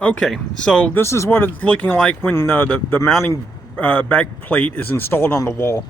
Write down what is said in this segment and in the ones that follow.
Okay, so this is what it's looking like when the mounting back plate is installed on the wall.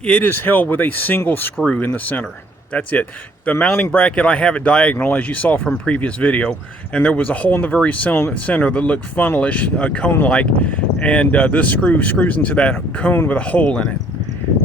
It is held with a single screw in the center. That's it. The mounting bracket, I have it diagonal, as you saw from previous video, and there was a hole in the very center that looked funnelish, cone-like, and this screw screws into that cone with a hole in it.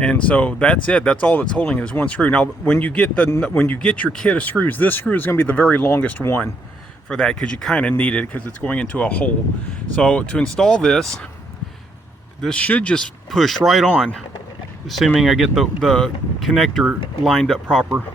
And so that's it. That's all that's holding it is one screw. Now, when you get your kit of screws, this screw is going to be the very longest one for that, because you kind of need it because it's going into a hole. So to install this should just push right on, assuming I get the connector lined up proper.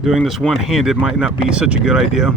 Doing this one-handed might not be such a good idea.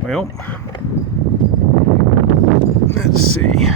Well, let's see.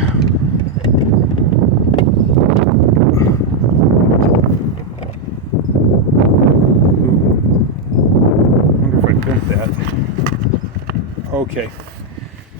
Okay,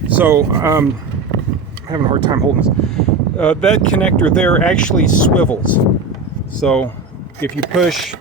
so I'm having a hard time holding this. That connector there actually swivels. So if you push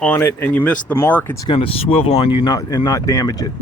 on it and you miss the mark, it's going to swivel on you and not damage it.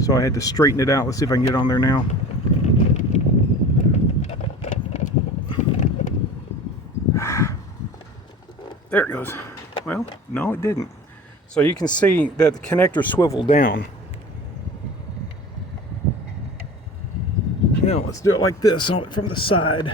So I had to straighten it out. Let's see if I can get on there now. There it goes. Well, no, it didn't. So you can see that the connector swiveled down. Now let's do it like this from the side.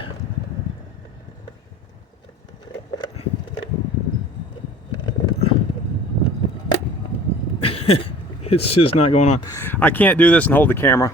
It's just not going on. I can't do this and hold the camera.